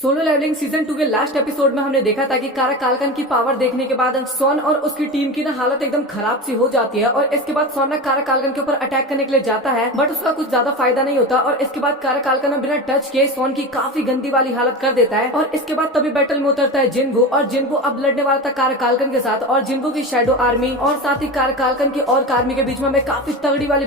Solo levelling season 2 के last episode में हमने देखा था कि कारा कालकन की पावर देखने के बाद सॉन और उसकी टीम की ना हालत एकदम खराब सी हो जाती है और इसके बाद सॉन ना कारा कालकन के ऊपर अटैक करने के लिए जाता है, बट उसका कुछ ज्यादा फायदा नहीं होता और इसके बाद कारा कालकन बिना टच के सॉन की काफी गंदी वाली हालत कर देता है। और इसके बाद तभी बैटल में उतरता है जिनवू और जिनवू अब लड़ने वाला था कारा कालकन के साथ और जिनवू की शैडो आर्मी और साथ ही कारा कालकन की और आर्मी के बीच में हमें काफी तगड़ी वाली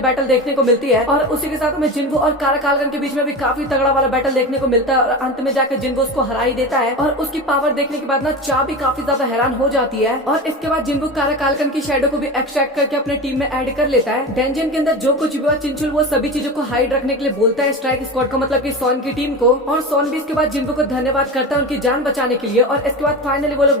बैटल देखने को मिलती है और उसी के साथ हमें जिनवू और कारा कालकन के बीच में भी काफी तगड़ा वाला बैटल देखने को मिलता है और अंत में जाकर जिनवू उसको हरा ही देता है और उसकी पावर देखने के बाद ना चा भी काफी ज्यादा हैरान हो जाती है और इसके बाद जिनवू कारा कालकन की शैडो को भी एक्सट्रैक्ट करके अपने टीम में ऐड कर लेता है। डंजन के अंदर जो कुछ भी हुआ चिंचुल वो सभी चीजों को हाइड रखने के लिए बोलता है स्ट्राइक स्क्वाड को, मतलब कि सॉन की टीम को, और सॉन भी इसके बाद जिनवू को धन्यवाद करता है उनकी जान बचाने के लिए और इसके बाद फाइनली वो लोग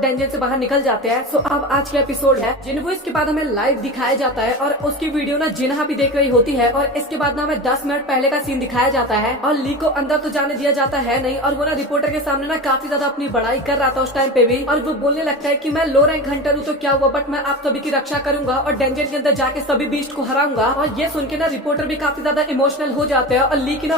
डंजन से बाहर निकल जाते हैं। सो अब आज का एपिसोड है जिनवू इसके बाद हमें लाइव दिखाया जाता है और उसकी वीडियो ना जिन्हा भी देख रही होती है और इसके बाद ना हमें 10 मिनट पहले का सीन दिखाया जाता है और ली को अंदर तो जाने दिया जाता है नहीं और वो ना रिपोर्टर के सामने ना काफी ज्यादा अपनी बड़ाई कर रहा था उस टाइम पे भी और वो बोलने लगता है कि मैं लो रैंक हंटर हूँ तो क्या हुआ, बट मैं आप सभी की रक्षा करूंगा और डंजन के अंदर जाके सभी बीस्ट को हराऊंगा। और ये सुन के ना रिपोर्टर भी काफी ज्यादा इमोशनल हो जाते हैं और ली की ना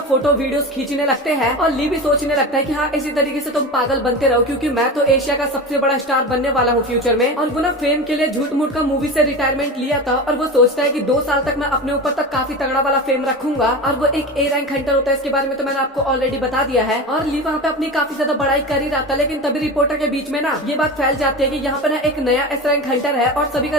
फोटो वीडियोस खींचने लगते हैं और ली भी सोचने लगता है कि हाँ इसी तरीके से तुम पागल बनते रहो क्योंकि मैं तो एशिया का सबसे बड़ा स्टार बनने वाला हूँ फ्यूचर में। और वो ना फेम के लिए झूठ मूठ का मूवी से रिटायरमेंट लिया था और वो सोचता है कि 2 साल तक मैं अपने ऊपर तक काफी तगड़ा वाला फेम रखूंगा और वो एक ए रैंक हंटर होता है, इसके बारे में तो मैंने आपको ऑलरेडी बता दिया है। और ली वहाँ पे अपनी काफी ज्यादा बड़ाई कर ही रहा था लेकिन तभी रिपोर्टर के बीच में ना ये बात फैल जाती है कि यहाँ पर ना एक नया एस रैंक हंटर है और सभी का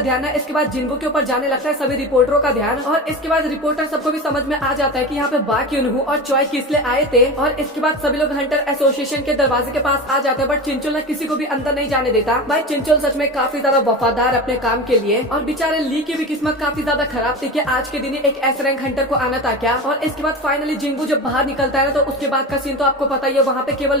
ध्यान है इसके बाद जिनवू के ऊपर जाने लगता है, सभी रिपोर्टरों का ध्यान। और इसके बाद रिपोर्टर सबको भी समझ में आ जाता है कि यहाँ पे बा क्यूनहू और चॉय किस लिए आए थे और इसके बाद सभी लोग हंटर एसोसिएशन के दरवाजे के पास आ जाते हैं, बट चिंचुल ने किसी को भी अंदर नहीं जाने देता। भाई चिंचुल सच में काफी ज्यादा वफादार अपने काम के लिए और बेचारे ली की भी किस्मत काफी ज्यादा खराब थी कि आज के दिन ही एक एस रैंक हंटर को आना था क्या। और इसके बाद फाइनली जिनवू जब बाहर निकलता है तो उसके बाद का सीन तो आपको पता ही है, वहाँ पे केवल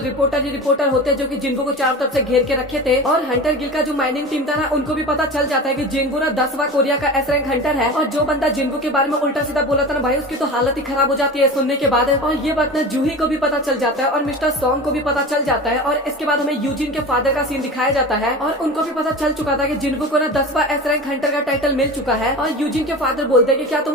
रिपोर्टर ही रिपोर्टर होते हैं जो कि जिनवू को चारों तरफ से घेर के रखे थे और हंटर गिल का जो माइनिंग टीम था ना उनको भी पता चल जाता है कि जिनवू ना 10वां कोरिया का एस रैंक हंटर है और जो बंदा जिनवू के बारे में उल्टा सीधा बोला था ना भाई उसकी तो हालत ही खराब हो जाती है सुनने के बाद। और ये बात ना जूही को भी पता चल जाता है और मिस्टर सॉन्ग को भी पता चल जाता है और इसके बाद हमें यूजिन के फादर का सीन दिखाया जाता है और उनको भी पता चल चुका था कि जिनवू को ना 10वां एस रैंक हंटर का टाइटल मिल चुका है। और यूजिन के फादर बोलते हैं कि क्या तुम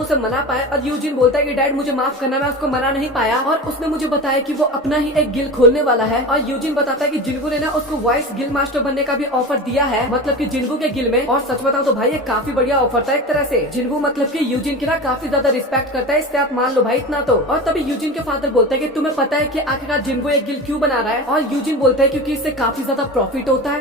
उसे मना पाए और यूजिन बोलता है कि डैड मुझे माफ करना, मैं उसको मना नहीं पाया और उसने मुझे बताया कि वो अपना ही एक गिल खोलने वाला है। और यूजिन बताता है कि जिनवू ने ना उसको वाइस गिल मास्टर बनने का भी ऑफर दिया है, मतलब कि जिनवू के गिल में। और सच बताओ तो भाई ये काफी बढ़िया ऑफर था एक तरह से। जिनवू मतलब कि यूजिन की ना काफी ज्यादा रिस्पेक्ट करता है, इससे आप मान लो भाई इतना तो। और तभी यूजिन के फादर बोलते हैं कि तुम्हें पता है कि आखिरकार जिनवू एक गिल क्यों बना रहा है और यूजिन बोलता है क्योंकि इससे काफी ज्यादा प्रॉफिट होता है।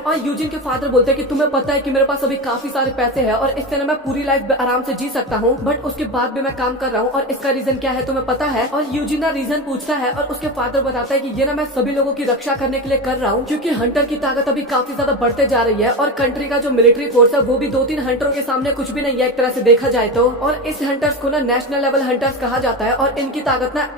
और यूजिन के फादर बोलते हैं कि तुम्हें पता है कि मेरे पास अभी काफी सारे पैसे हैं और इससे ना मैं पूरी लाइफ आराम से जी सकता हूँ, बट उसके बाद भी मैं काम कर रहा हूँ और इसका रीजन क्या है तुम्हें पता है। और यूजिन ना रीजन पूछता है और उसके फादर बताता है कि ये ना मैं सभी लोगों की रक्षा करने के लिए कर रहा हूँ क्योंकि हंटर की ताकत अभी काफी ज्यादा बढ़ते जा रही है और कंट्री का जो मिलिट्री फोर्स है वो भी 2-3 हंटरों के सामने कुछ भी नहीं है एक तरह से देखा जाए तो। और इस हंटर्स को ना नेशनल लेवल हंटर्स कहा जाता है और इनकी ताकत ना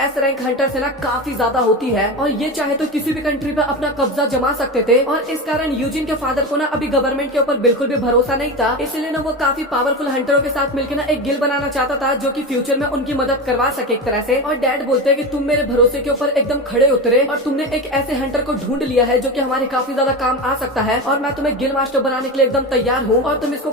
एस रैंक हंटर से ना काफी ज्यादा होती है और ये चाहे तो किसी भी कंट्री पे अपना कब्जा जमा सकते थे। और इस कारण यूजिन के फादर को ना अभी गवर्नमेंट के ऊपर बिल्कुल भी भरोसा नहीं था, इसलिए ना वो काफी पावरफुल हंटरों के साथ मिलकर ना एक गिल बनाना चाहता था जो कि फ्यूचर में उनकी मदद करवा सके एक तरह से। और डैड बोलते हैं कि तुम मेरे भरोसे के ऊपर एकदम खड़े उतरे और तुमने एक ऐसे हंटर को ढूंढ लिया है जो कि हमारे काफी ज्यादा काम आ सकता है और मैं तुम्हें गिल मास्टर बनाने के लिए एकदम तैयार हूँ और तुम इसको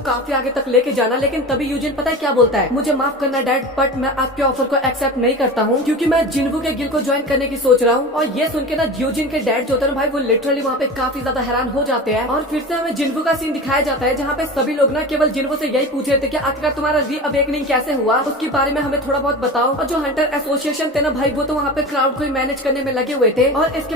काफी आगे तक लेके जाना। लेकिन तभी यूजिन पता है क्या बोलता है, मुझे माफ करना डैड बट मैं आपके ऑफर को एक्सेप्ट नहीं करता हूँ क्योंकि मैं जिनवू के गिल को ज्वाइन करने की सोच रहा हूँ। और ये सुन के ना यूजिन के डैड जो होता है भाई वो लिटरली वहाँ पे काफी ज्यादा हैरान हो जाते हैं। और फिर से हमें जिनवू का सीन दिखाया जाता है जहाँ पे सभी लोग ना केवल जिनवू से यही पूछ रहे थे कि आखिरकार तुम्हारा री अवेकनिंग कैसे हुआ, उसके बारे में हमें थोड़ा बहुत बताओ। और जो हंटर एसोसिएशन थे ना भाई वो तो वहाँ पे क्राउड को ही मैनेज करने में लगे हुए थे। और इसके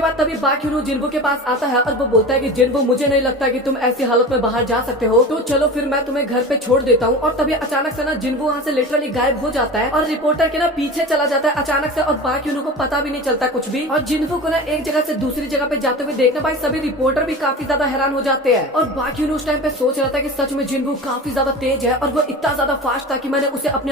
बाद तभी बा क्यूनहू जिनवू के पास आता है और वो बोलता है कि जिनवू मुझे नहीं लगता कि तुम ऐसी हालत में बाहर जा सकते हो, तो चलो फिर मैं तुम्हें घर पे छोड़ देता हूँ। और तभी अचानक से ना जिनवू वहाँ से लिटरली गायब हो जाता है और रिपोर्टर के ना पीछे चला जाता है अचानक से और बा क्यूनहू को पता भी नहीं चलता कुछ भी। और जिनवू को ना एक जगह से दूसरी जगह पे जाते हुए देखना भाई सभी रिपोर्टर भी काफी ज्यादा हैरान हो जाते हैं। और बा क्यूनहू उस टाइम पे सोच रहा था कि सच में जिनवू काफी ज्यादा तेज है और वो इतना ज्यादा फास्ट था कि मैंने उसे अपनी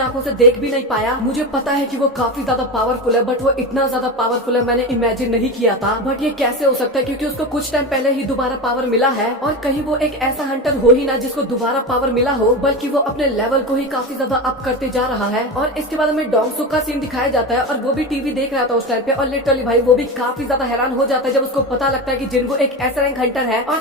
आंखों से देख भी नहीं पाया। मुझे पता है कि वो काफी ज्यादा पावरफुल है बट वो इतना ज्यादा पावरफुल है मैंने इमेजिन नहीं किया था। बट ये कैसे हो सकता है क्योंकि उसको कुछ टाइम पहले ही दोबारा पावर मिला है और कहीं वो एक ऐसा हंटर हो ही ना जिसको दोबारा पावर मिला हो, बल्कि वो अपने लेवल को ही काफी ज्यादा अप करते जा रहा है। और इसके बाद हमें डोंगसुक का सीन दिखाया जाता है और वो भी टीवी देख रहा था उस टाइम पे और लिटरली भाई वो भी काफी ज्यादा हैरान हो जाता है जब उसको पता लगता है कि जिनवू एक एस रैंक हंटर है। और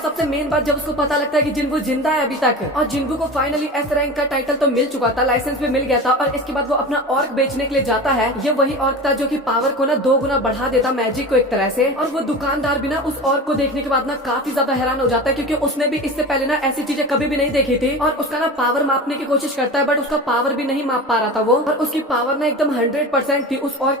सबसे मेन बात जब उसको पता लगता है कि जिनवू जिंदा है अभी तक और जिनवू को फाइनली एस रैंक का टाइटल तो मिल चुका था, लाइसेंस भी मिल गया था। और इसके बाद वो अपना ऑर्क बेचने के लिए जाता है। ये वही ऑर्क था जो कि पावर को ना 2 गुना बढ़ा देता मैजिक को एक तरह से। और वो दुकानदार भी ना उस ऑर्क को देखने के बाद ना काफी ज्यादा हैरान हो जाता है, क्योंकि उसने भी इससे पहले ना ऐसी चीजें कभी भी नहीं देखी थी। और उसका ना पावर मापने की कोशिश करता है, बट उसका पावर भी नहीं माप पा रहा था वो, और उसकी पावर ना एकदम 100% थी उस ऑर्क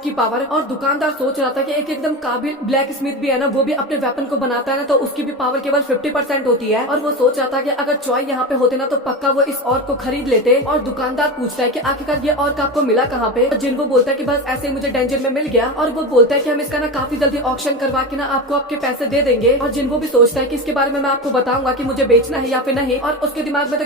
की पावर। और दुकानदार सोच रहा था कि एक एकदम काबिल ब्लैक स्मिथ भी है ना, वो भी अपने वेपन को बनाता है ना, तो उसकी भी पावर केवल 50% होती है। और वो सोच रहा था कि अगर चॉय यहाँ पे होते ना तो पक्का वो इस ऑर्क को खरीद लेते। और दुकानदार पूछता है कि आखिरकार ये ऑर्क आपको मिला कहाँ पे? जिन्वो बोलता है कि बस ऐसे ही मुझे डेंजर में मिल गया। और वो बोलता है कि हम इसका ना काफी जल्दी ऑक्शन करवा के ना आपको आपके पैसे दे देंगे। और जिन्वो भी सोचता है कि इसके बारे में मैं आपको बताऊंगा कि मुझे बेचना है या फिर नहीं। और उसके दिमाग में तो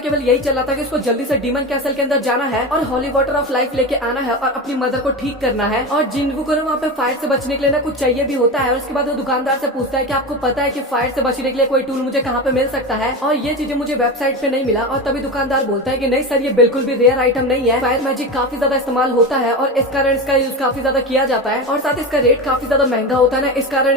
केवल यही चल रहा था कि उसको जल्दी से डीमन कैसल के अंदर जाना है और हॉली वाटर ऑफ लाइफ लेके आना है और अपनी मदर को ठीक करना है। और जिन्वो को ना वहाँ पे फायर से बचने के लिए ना कुछ चाहिए भी होता है। और उसके बाद वो दुकानदार से पूछता है कि आपको पता है कि फायर से बचने के लिए कोई टूल मुझे कहाँ पे मिल सकता है? और ये चीजें मुझे वेबसाइट पे नहीं मिला। और तभी दुकानदार बोलता है कि नहीं सर, ये बिल्कुल भी रेयर आइटम नहीं है, फायर मैजिक काफी ज्यादा इस्तेमाल होता है और इस कारण इसका यूज काफी ज्यादा किया जाता है और साथ इसका रेट काफी ज्यादा महंगा होता है ना, इस कारण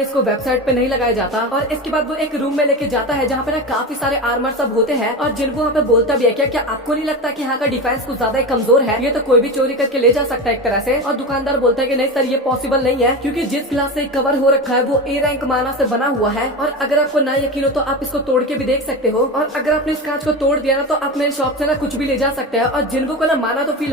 इसको वेबसाइट पे नहीं लगाया जाता। और इसके बाद वो एक रूम में लेके जाता है जहाँ पे ना काफी सारे आर्मर सब होते हैं। और जिन्वो वहाँ पे बोलता भी है क्या आपको नहीं लगता कि यहाँ का डिफेंस कुछ ज्यादा कमजोर है, ये तो कोई भी चोरी करके ले जा सकता है एक तरह से? और दुकानदार बोलता है कि नहीं सर, ये पॉसिबल नहीं है, क्योंकि जिस ग्लास से कवर हो रखा है वो ए रैंक माना से बना हुआ है। और अगर आपको ना यकीन हो तो आप इसको तोड़ के भी देख सकते हो। और अगर आपने इस कांच को तोड़ दिया ना तो आप मेरे शॉप से ना कुछ भी ले जा सकते हैं। और जिन्वो को ना माना तो फील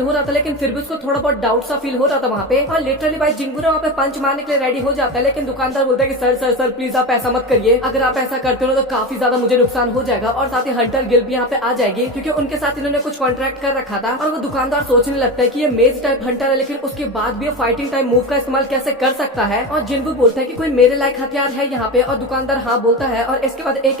हो रहा था, लेकिन फिर भी उसको थोड़ा बहुत डाउट सा फील हो रहा था वहाँ पे। और लिटरली भाई जिन्वो ना वहाँ पे पंच मारने के लिए रेडी हो जाता है, लेकिन दुकानदार बोलता है कि सर सर सर प्लीज आप ऐसा मत करिए, अगर आप ऐसा करते हो तो काफी ज्यादा मुझे नुकसान हो जाएगा। और साथ ही हंटर गिल्ड भी यहाँ पे आ जाएगी, क्योंकि उनके साथ इन्होंने कुछ कॉन्ट्रैक्ट कर रखा था। और वो दुकानदार सोचने लगता है कि ये मेज टाइप हंटर है, लेकिन उसके बाद भी फाइटिंग टाइप मूव का इस्तेमाल कैसे कर सकता है? और जिन्वो बोलता है कि कोई मेरे लायक हथियार है यहाँ पे? और दुकानदार हाँ बोलता है। और इसके बाद एक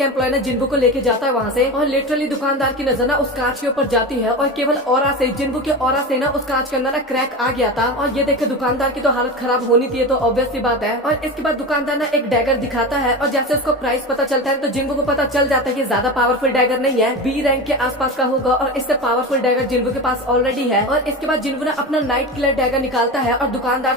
एम्प्लॉय ने जिन्वो को लेके जाता है वहाँ से। और लिटरली दुकानदार की नजर ना उस कांच के ऊपर जाती है और केवल ऑरा से, जिन्वो के ऑरा से ना उस कांच के अंदर ना क्रैक आ गया था। और ये देखे दुकानदार की तो हालत खराब होनी थी, तो ऑब्वियस सी बात है। और इसके बाद दुकानदार ना एक डैगर दिखाता है और जैसे उसको प्राइस पता चलता है तो जिन्वो को पता चल जाता है कि ज्यादा पावरफुल डैगर नहीं है, बी रैंक के आसपास का होगा और इससे पावरफुल डैगर जिन्वो के पास ऑलरेडी है। और इसके बाद जिन्वो ना अपना नाइट किलर डैगर निकालता है और दुकानदार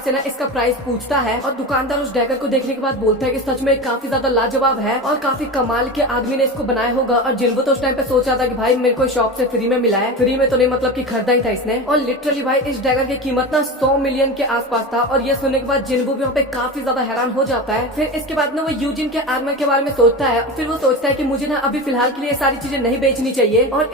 से ना इसका प्राइस पूछता है। और दुकानदार उस डैगर को देखने के बाद बोलता है कि सच में काफी ज्यादा लाजवाब है और काफी कमाल के आदमी ने इसको बनाया होगा। और जिन्वो तो उस टाइम पे सोच रहा था कि भाई मेरे को शॉप से फ्री में मिला है, फ्री में तो नहीं मतलब कि खरीदा ही था इसने। और लिटरली भाई इस डैगर की कीमत ना 100 मिलियन के आसपास था। और ये सुनने के बाद जिन्वो भी वहाँ पे काफी ज्यादा हैरान हो जाता है। फिर इसके बाद ना वो यूजिन के आर्मर के बारे में सोचता है। फिर वो सोचता है कि मुझे ना अभी फिलहाल के लिए सारी चीजें नहीं बेचनी चाहिए। और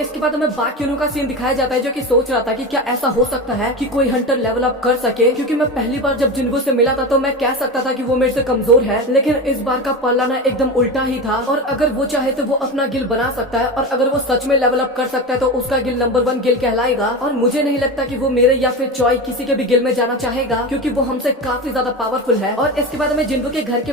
इसके बाद हमें बाक्यूनो का सीन दिखाया जाता है, जो कि सोच रहा था कि क्या ऐसा हो सकता है कि कोई हंटर लेवल अप कर सके, क्योंकि मैं पहली बार जब जिन्वो से मिला था तो मैं कह सकता था कि वो मेरे से कमजोर है, लेकिन इस बार का पल्ला ना एकदम उल्टा ही था। और अगर वो चाहे तो वो अपना गिल बना सकता है, और अगर वो सच में लेवल अप कर सकता है तो उसका गिल नंबर 1 गिल कहलाएगा। और मुझे नहीं लगता कि वो मेरे या फिर चॉय किसी के भी गिल में जाना चाहेगा, क्योंकि वो हमसे काफी ज्यादा पावरफुल है। और इसके बाद हमें जिन्वो के घर के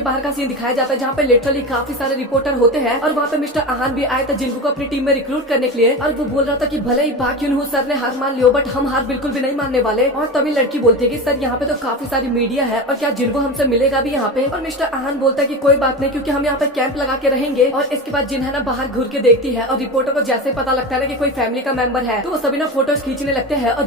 बाहर का सीन दिखाया जाता है, जहाँ पे लिटरली काफी सारे रिपोर्टर होते हैं। और वहाँ पे मिस्टर आहान भी आए थे जिन्वो को अपनी टीम में रिक्रूट करने के लिए। और वो बोल रहा था कि भले ही बाक्यूनो सर ने हार मान लियो, बट हम हार बिल्कुल भी नहीं मानने वाले। और तभी लड़की बोलती है कि सर यहाँ पे तो काफी सारी मीडिया है, और क्या जिन्वो हमसे मिलेगा भी यहाँ पे? और मिस्टर आहान बोलता है कि कोई बात नहीं, क्योंकि हम यहाँ पे कैंप लगा के रहेंगे। और इसके बाद जिन्हा ना बाहर घूर के देखती है और रिपोर्टर को जैसे पता लगता है कि कोई फैमिली का मेंबर है तो वो सभी ना फोटोज खींचने लगते हैं। और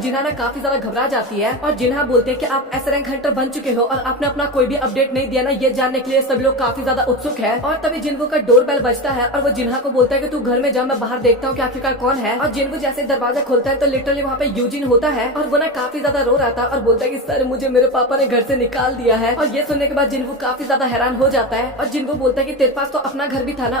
जिन्हा ना काफी ज्यादा घबरा जाती है। और जिन्हा बोलते हैं कि आप एस रैंक हंटर बन चुके हो और आपने अपना कोई भी अपडेट नहीं दिया ना, ये जानने के लिए सभी लोग काफी ज्यादा उत्सुक है। और तभी जिन्वो का डोर बेल बजता है और वो जिन्हा को बोलता है कि तू घर में जा, मैं बाहर देखता हूँ कि आखिरकार कौन है। और जिन्वो जैसे दरवाजा खोलता है तो लिटरली वहाँ पे यूजिन होता है और वो ना काफी ज्यादा रो रहा था और बोलता है कि सर मुझे मेरे पापा ने घर से निकाल दिया है। और ये सुनने के बाद जिन्वो काफी ज्यादा हैरान हो जाता है। और जिन्वो बोलता है कि तेरे पास तो अपना घर भी था ना?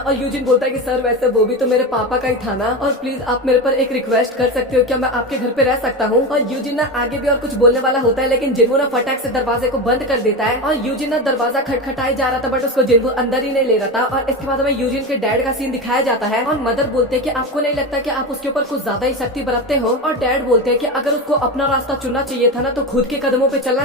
और यूजिन बोलता है कि सर वैसे वो भी तो मेरे पापा का ही था ना, और प्लीज आप मेरे पर एक रिक्वेस्ट कर सकते हो, क्या मैं आपके घर पे रह सकता हूँ? और यूजिन ना आगे भी और कुछ बोलने वाला होता है, लेकिन जिन्वो ना फटाक से दरवाजे को बंद कर देता है। और यूजिन ना दरवाजा खटखटाए जा रहा था, बट उसको जिन्वो अंदर ही नहीं ले रहा था। और इसके बाद हमें यूजिन के डैड का सीन दिखाया जाता है और मदर बोलते हैं कि आपको नहीं लगता कि आप उसके ऊपर कुछ ज्यादा ही सख्ती बरतते हो? और डैड बोलते हैं कि अगर उसको अपना रास्ता चुनना चाहिए था ना तो खुद के कदमों पे चलना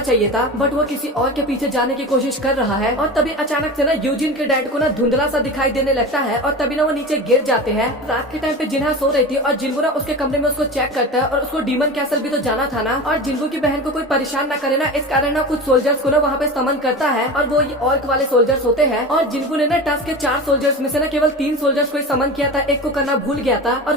चाहिए था, बट वो किसी और के पीछे जाने की कोशिश कर रहा है। और तभी अचानक से ना यूजिन के डैड को ना धुंधला सा दिखाई देने लगता है और तभी ना वो नीचे गिर जाते हैं। रात के टाइम पे जिन्हा सो रही थी और जिन्वो ना उसके कमरे में उसको चेक करता है और उसको डीमन कैसल भी तो जाना था ना, और जिन्वो की बहन को कोई परेशान ना करे ना, इस कारण ना कुछ सोल्जर्स को ना वहाँ पे समन करता है और वो ये ऑर्क वाले सोल्जर्स होते हैं। और जिन्वो ने ना टास्क के 4 सोल्जर्स में से ना केवल 3 सोल्जर्स को समन किया था, एक को करना भूल गया था। और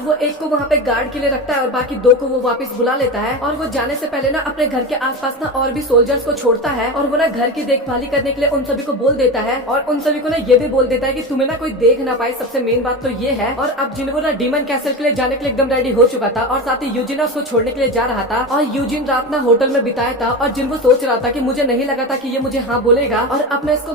वो एक को वहाँ पे गार्ड के लिए रखता है और बाकी 2 को वो वापस बुला लेता है। और वो जाने से पहले ना अपने घर के आसपास ना और भी सोल्जर्स को छोड़ता है और वो ना घर की देखभाली करने के लिए उन सभी को बोल देता है। और उन सभी को ना ये भी बोल देता है कि तुम्हें ना कोई देख ना पाए, सबसे मेन बात तो ये है। और अब जिन्वो ना डीमन कैसल के लिए जाने के लिए एकदम रेडी हो चुका था और साथ ही यूजिन उसको छोड़ने के लिए जा रहा था। और यूजिन रात ना होटल में बिताया था और जिन्वो सोच रहा था कि मुझे नहीं लगा था कि ये मुझे हाँ बोलेगा, और अब मैं इसको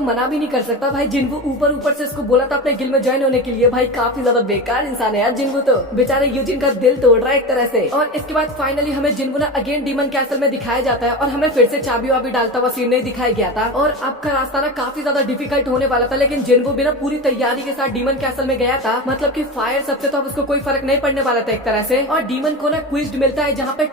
मना मना भी नहीं कर सकता भाई। जिन्वू ऊपर ऊपर से इसको बोला था अपने गिल में ज्वाइन होने के लिए। भाई काफी ज्यादा बेकार इंसान है यार जिन्वू, तो बेचारे यूजिन का दिल तोड़ रहा है एक तरह से। और इसके बाद फाइनली हमें जिन्वू ना अगेन डीमन कैसल में दिखाया जाता है और हमें फिर से चाबी वाबी डालता हुआ सीन नहीं दिखाया गया था। और अब का रास्ता ना काफी ज्यादा डिफिकल्ट होने वाला था, लेकिन जिन्वू भी ना पूरी तैयारी के साथ डीमन कैसल में गया था। मतलब कि फायर सबसे तो अब उसको कोई फर्क नहीं पड़ने वाला था एक तरह से। और डीमन को ना क्विज मिलता है जहाँ पे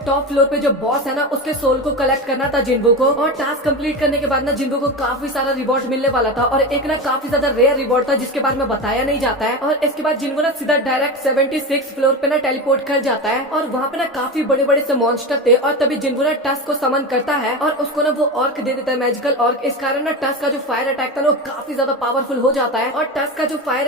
टॉप फ्लोर पे जो बॉस है ना उसके सोल को कलेक्ट करना था जिन्वू को। और टास्क कंप्लीट करने के बाद ना जिन्वू को काफी सारा रिवॉर्ड मिलने वाला था और एक ना काफी ज्यादा रेयर रिवॉर्ड था जिसके बारे में बताया नहीं जाता है। और इसके बाद जिन्वू ना सीधा डायरेक्ट 76 फ्लोर पे ना टेलीपोर्ट कर जाता है और वहाँ पे ना काफी बड़े बड़े से मॉन्स्टर थे। और तभी जिन्वू ना टस्क को समन करता है और उसको ना वो ऑर्क दे देता है, मैजिकल ऑर्क। इस कारण ना टस्क का जो फायर अटैक था ना वो काफी ज्यादा पावरफुल हो जाता है। और टस्क का जो फायर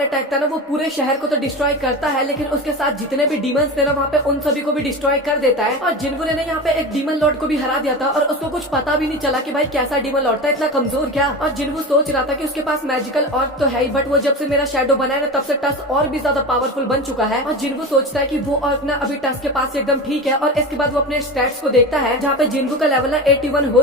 अटैक था ना वो पूरे शहर को तो डिस्ट्रॉय करता है, लेकिन उसके साथ जितने भी डीमंस थे ना वहाँ पे उन सभी को भी डिस्ट्रॉय कर देता है। और जिन्वू ने यहाँ पे एक डीमन लॉर्ड को भी हरा दिया था और उसको कुछ पता भी नहीं चला कि भाई कैसा डीमन लॉर्ड था, इतना कमजोर क्या। और जिन्वू सोच रहा था कि उसके पास मैजिकल ऑर्क तो है ही, बट वो जब से मेरा शैडो बना है ना तब से टस्क और भी ज्यादा पावरफुल बन चुका है। और जिन्वू सोचता है कि वो ऑर्क ना अभी टस्क के पास एकदम ठीक है। और इसके बाद वो अपने स्टैट्स को देखता है जहाँ पे जिन्वू का लेवल ना 81 हो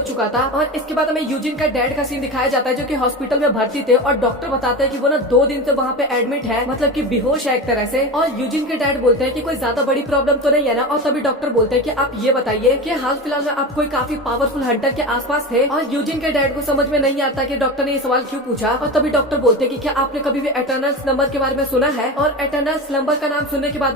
चुका था। और इसके बाद हमें यूजिन का डैड का सीन दिखाया जाता है जो कि हॉस्पिटल में भर्ती थे और डॉक्टर बताते हैं कि वो ना 2 दिन से वहाँ पे एडमिट है, मतलब कि बेहोश है एक तरह से। और यूजिन के डैड बोलते हैं कि कोई ज्यादा बड़ी प्रॉब्लम तो नहीं है ना। और तभी डॉक्टर बोलते हैं कि आप ये बताइए कि हाल फिलहाल में आप कोई काफी पावरफुल हंटर के आसपास थे। और यूजिन के डैड को समझ में नहीं आता कि डॉक्टर ने ये सवाल क्यों पूछा। और तभी डॉक्टर बोलते हैं कि क्या आपने कभी भी एटर्नल्स नंबर के बारे में सुना है। और एटर्नल्स नंबर का नाम सुनने के बाद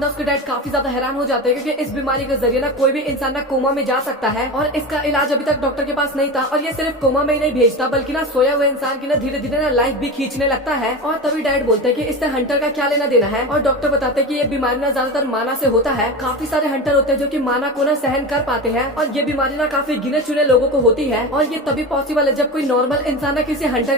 ना उसके डैड काफी ज्यादा हैरान हो जाते हैं क्योंकि इस बीमारी के जरिए ना कोई भी इंसान ना कोमा में जा सकता है और इसका इलाज अभी तक डॉक्टर के पास नहीं था। और ये सिर्फ कोमा में ही नहीं भेजता बल्कि ना सोया हुए इंसान की ना धीरे धीरे ना लाइफ भी खींचने लगता है। और तभी डैड बोलते हैं कि इससे हंटर का क्या लेना देना है। और डॉक्टर बताते हैं कि ये बीमारी ना ज्यादातर माना से होता है। काफी सारे हंटर होते हैं जो कि माना को ना सहन कर पाते हैं और ये बीमारी ना काफी गिने चुने लोगों को होती है। और ये तभी पॉसिबल है जब कोई नॉर्मल इंसान ना किसी हंटर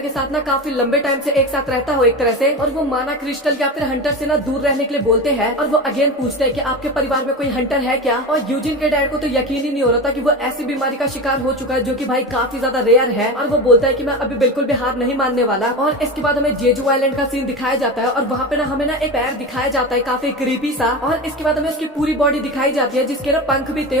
के साथ ना काफी लंबे टाइम से एक साथ रहता हो एक तरह से। और वो माना क्रिस्टल या फिर हंटर से ना दूर रहने के लिए बोलते हैं। और वो अगेन पूछते हैं कि आपके परिवार में कोई हंटर है क्या। और यूजिन के डैड को तो यकीन ही नहीं हो रहा था कि वो ऐसी बीमारी का शिकार हो चुका है जो कि भाई काफी ज्यादा रेयर है। और वो बोलता है कि मैं अभी बिल्कुल भी हार नहीं मानने वाला। और इसके बाद हमें जेजू आइलैंड का सीन दिखाया जाता है और वहाँ पे ना हमें ना एक पैर दिखाया जाता है काफी क्रीपी सा। और इसके बाद हमें उसकी पूरी बॉडी दिखाई जाती है जिसके ना पंख भी थे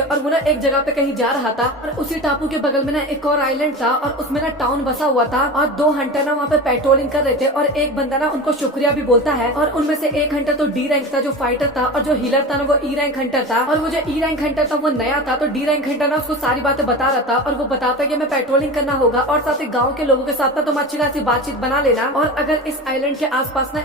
और वो ना एक जगह पे कहीं जा रहा था। और उसी टापू के बगल में ना एक और आइलैंड था और उसमें ना टाउन बसा हुआ था और 2 हंटर ना वहाँ पे पेट्रोलिंग कर रहे थे। और एक बंदा ना उनको शुक्रिया भी बोलता है। और उनमें से एक हंटर तो डी रैंक था जो फाइटर था और जो हीलर था ना वो ई रैंक हंटर था। और वो जो ई रैंक हंटर था वो नया था तो डी रैंक हंटर ना उसको सारी बातें बता रहा था। और वो बताता है कि हमें पेट्रोलिंग करना होगा और साथ ही गाँव के लोगों के साथ ना तुम अच्छी खासी बातचीत बना लेना। और अगर इस आइलैंड के आसपास ना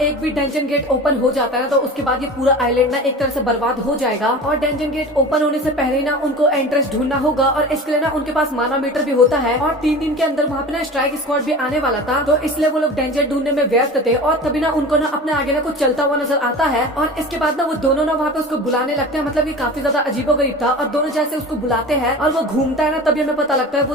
एक भी डेंजन गेट ओपन हो जाता है ना तो उसके बाद ये पूरा आइलैंड ना एक तरह से बर्बाद हो जाएगा। और डेंजन गेट ओपन होने से पहले ना उनको एंट्रेंस ढूंढना होगा और इसके लिए ना उनके पास माना मीटर भी होता है। और 3 दिन के अंदर वहाँ पे ना स्ट्राइक स्क्वाड भी आने वाला था तो इसलिए वो लोग डेंजर ढूंढने में व्यस्त थे। और तभी ना उनको ना अपने आगे ना कुछ चलता हुआ नजर आता है। और इसके बाद ना वो दोनों ना वहाँ पे उसको बुलाने लगते हैं। मतलब ये काफी ज्यादा अजीबोगरीब था। और दोनों जैसे उसको बुलाते हैं और वो घूमता है ना तभी हमें पता लगता है वो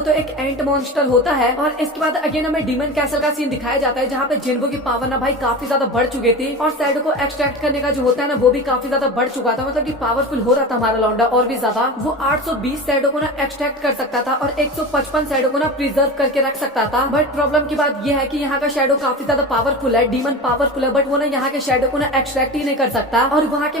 तो एक एंट मॉन्स्टर होता है। और इसके बाद अगेन हमें डीमन कैसल का सीन दिखाया जाता है जहाँ पे जिन्वू की पावर ना भाई काफी ज्यादा बढ़ चुकी थी। और शैडो को एक्सट्रैक्ट करने का जो होता है ना वो भी काफी ज्यादा बढ़ चुका था। मतलब कि पावरफुल हो रहा था हमारा लौंडा और भी ज्यादा। वो 820 शैडो को ना एक्सट्रैक्ट कर सकता था और 155 शैडो को ना प्रिजर्व करके रख सकता था। बट प्रॉब्लम की बात यह है कि यहाँ का शैडो काफी ज्यादा पावरफुल है, डीमन पावरफुल है, बट वो ना यहाँ के शैडो को ना एक्सट्रैक्ट ही नहीं कर सकता। और वहाँ के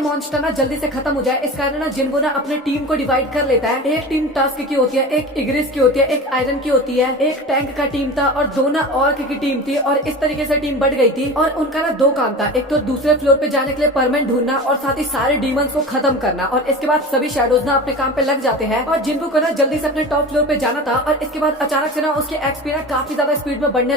मॉन्स्टर ना जल्दी से खत्म हो जाए इस कारण ना जिन्वू ना अपने टीम को डिवाइड कर लेता है। एक टीम टस्क की होती है, एक इग्रिस की होती है, एक आयरन की होती है, एक टैंक का टीम था और 2 ना ऑर्क की टीम थी। और इस तरीके से टीम बढ़ गई थी। और उनका ना 2 काम था, एक तो दूसरे फ्लोर पे जाने के लिए परमानेंट ढूंढना और साथ ही सारे डीमंस को खत्म करना। और इसके बाद सभी शैडोज ना अपने काम पे लग जाते हैं। और जिन्वू को ना जल्दी से अपने टॉप फ्लोर पे जाना था। और इसके बाद अचानक से ना उसके एक्सपी ना काफी ज्यादा स्पीड में बढ़ने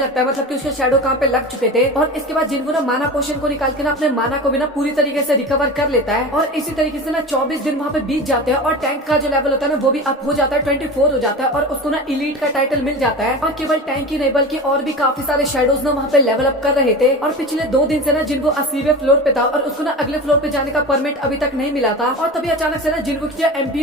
लगता है, मतलब कि उसके शैडो काम पे लग चुके थे। और इसके बाद जिन्वू ना माना पोशन को निकाल के ना अपने माना को भी ना पूरी तरीके से रिकवर कर लेता है। और इसी तरीके से ना 24 दिन वहाँ पे बीत जाते हैं और टैंक का जो लेवल होता है ना वो भी अप हो जाता है, 24 हो जाता है। और उसको ना इलीट का टाइटल मिल जाता है। और केवल टैंक ही नहीं बल्कि और भी काफी सारे शैडोज ना वहाँ पे लेवल अप कर रहे थे। और पिछले 2 दिन से ना जिन्वू 80वें फ्लोर पे था और उसको ना अगले फ्लोर पे जाने का परमिट अभी तक नहीं मिला था। और तभी अचानक से ना जिन्वू की जो एमपी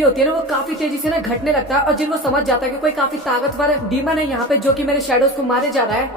होती है ना वो काफी तेजी से ना घटने लगता है। और जिन्वू समझ जाता है कि कोई काफी ताकतवर डीमन है यहाँ पे जो कि मेरे शैडोज को मारे जा रहा है।